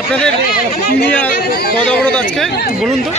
আপনাদের কত অবরোধ আজকে বলুন তো?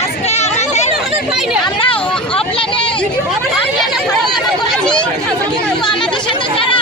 আমাদের সাথে যারা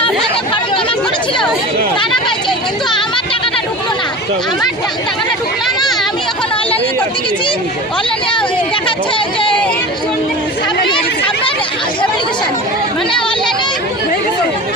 ফর্ম জমা করেছিল তারা পাইছে, কিন্তু আমার টাকাটা ঢুকলো না। আমার টাকাটা ঢুকলো না। আমি এখন অনলাইনে করতে গেছি, অনলাইনে দেখাচ্ছে যে অ্যাপ্লিকেশন মানে অনলাইনে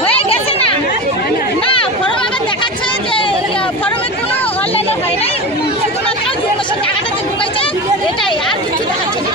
হয়ে গেছে না, ফর্ম আবার দেখাচ্ছে যে ফর্মে কোনো অনলাইনে হয় নাই, শুধুমাত্র 2 মাসের টাকাটা যে ঢুকাইছে এটাই, আর কিছু দেখাচ্ছে না।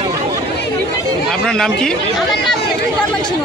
আপনার নাম কি? আমার নাম মিঠু বর্মন সিংহ।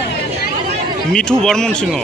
মিঠু বর্মন সিংহ।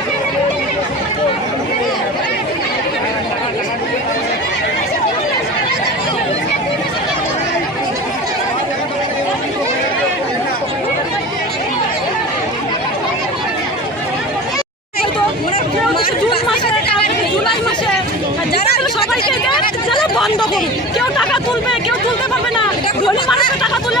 বন্ধ করুন, কেউ টাকা তুলবে, কেউ তুলতে পারবে না। ধনী মানুষের টাকা তুললে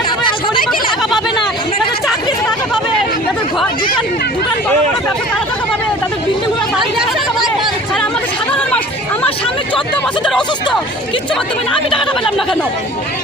টাকা পাবে না, তাদের চাকরিতে টাকা পাবে, তাদের দোকান বড় বড় ব্যবসা তারা টাকা পাবে, তাদের বিল্ডিংগুলো বাড়ি টাকা পাবে। আর আমাদের সাধারণ মানুষ, আমার স্বামী 14 বছর ধরে অসুস্থ, কিচ্ছু করতে পারে না, আমি টাকাটা পেলাম না কেন?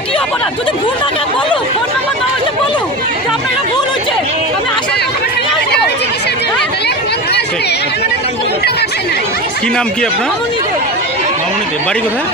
কি অপরাধ? যদি ভুল থাকে বলো, ফোন নাম্বার দেওয়া হয়েছে বলো যে আপনার এটা ভুল হয়েছে, আমি আসলে কি নাম কি আপনার? মামনি দে। বাড়ি কোথায়?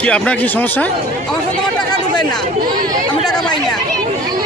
কি আপনার কি সমস্যা? আমার সাথে আমার টাকা ঢুকে না, আমি টাকা পাই না।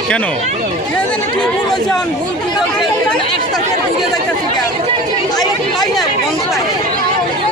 কেন? কি ভুল হয়েছে, ভুল কি হয়েছে,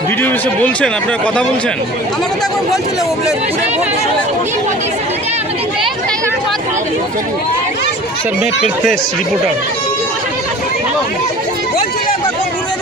ভিডিও এসে বলছেন, আপনারা কথা বলছেন? আমার কথা এখন বলছিল স্যার मैं प्रेस रिपोर्टर বলছিল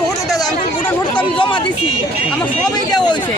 ভোট দাদা, আমি ভোটের ভোট তো আমি জমা দিছি, আমার সবই দেওয়া হয়েছে।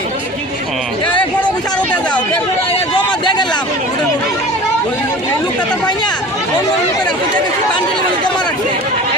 বড় অফিস আরো যাও, জমা দিয়ে গেলাম লোকটা তো পাই না, অন্য লোকের বান্ডিল জমা রাখছে।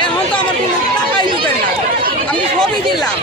এখন তো আমার কোনো টাকাই ঢুকে না, আমি সবই দিলাম।